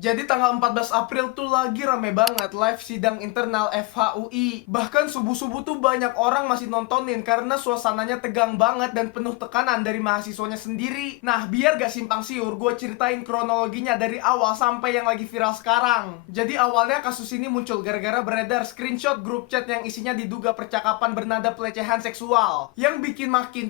Jadi tanggal 14 April tuh lagi rame banget live sidang internal FHUI. Bahkan subuh-subuh tuh banyak orang masih nontonin karena suasananya tegang banget dan penuh tekanan dari mahasiswanya sendiri. Nah, biar gak simpang siur, gue ceritain kronologinya dari awal sampai yang lagi viral sekarang. Jadi awalnya kasus ini muncul gara-gara beredar screenshot grup chat yang isinya diduga percakapan bernada pelecehan seksual. Yang bikin makin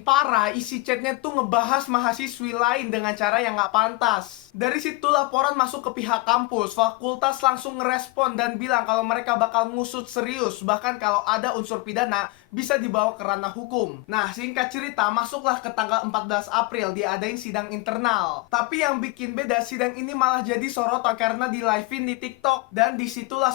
parah, isi chatnya tuh ngebahas mahasiswi lain dengan cara yang gak pantas. Dari situ laporan masuk ke pihak kampus, fakultas langsung ngerespon dan bilang kalau mereka bakal ngusut serius, bahkan kalau ada unsur pidana bisa dibawa ke ranah hukum. Nah, singkat cerita, masuklah ke tanggal 14 April diadain sidang internal. Tapi yang bikin beda, sidang ini malah jadi sorotan karena di live-in di TikTok. Dan disitulah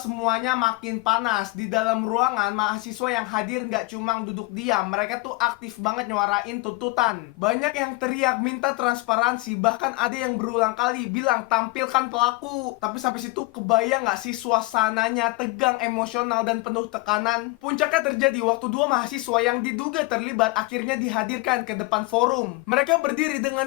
semuanya makin panas. Di dalam ruangan, mahasiswa yang hadir nggak cuma duduk diam, mereka tuh aktif banget nyuarain tuntutan. Banyak yang teriak minta transparansi, bahkan ada yang berulang kali bilang tampilkan pelaku. Tapi sampai situ kebayang nggak sih suasananya tegang, emosional, dan penuh tekanan? Puncaknya terjadi waktu dua mahasiswa yang diduga terlibat akhirnya dihadirkan ke depan forum. Mereka berdiri dengan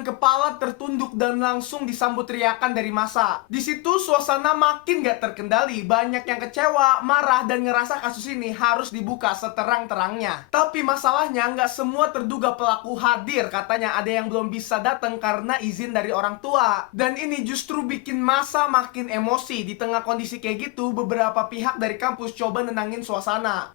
kepala tertunduk dan langsung disambut teriakan dari massa. Di situ suasana makin gak terkendali. Banyak yang kecewa, marah, dan ngerasa kasus ini harus dibuka seterang-terangnya. Tapi masalahnya nggak semua terduga pelaku hadir. Katanya ada yang belum bisa datang karena izin dari orang tua. Dan ini justru bikin massa makin emosi. Di tengah kondisi kayak gitu, beberapa pihak dari kampus coba nenangin suasana.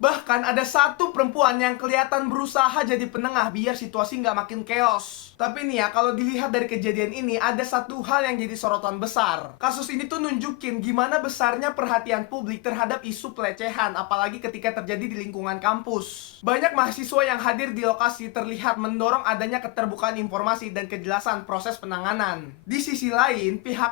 Bahkan ada satu perempuan yang kelihatan berusaha jadi penengah biar situasi nggak makin chaos. Tapi nih ya, kalau dilihat dari kejadian ini, ada satu hal yang jadi sorotan besar. Kasus ini tuh nunjukin gimana besarnya perhatian publik terhadap isu pelecehan, apalagi ketika terjadi di lingkungan kampus. Banyak mahasiswa yang hadir di lokasi terlihat mendorong adanya keterbukaan informasi dan kejelasan proses penanganan. Di sisi lain, pihak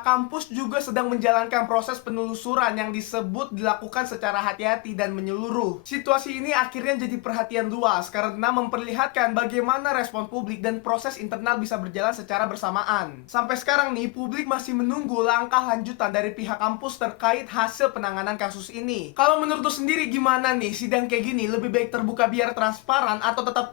kampus juga sedang menjalankan proses penelusuran yang disebut dilakukan secara hati-hati dan menyeluruh. Situasi ini akhirnya jadi perhatian luas karena memperlihatkan bagaimana respon publik dan proses internal bisa berjalan secara bersamaan. Sampai sekarang nih, publik masih menunggu langkah lanjutan dari pihak kampus terkait hasil penanganan kasus ini. Kalau menurut lo sendiri gimana nih, sidang kayak gini lebih baik terbuka biar transparan atau tetap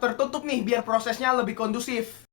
tertutup nih biar prosesnya lebih kondusif?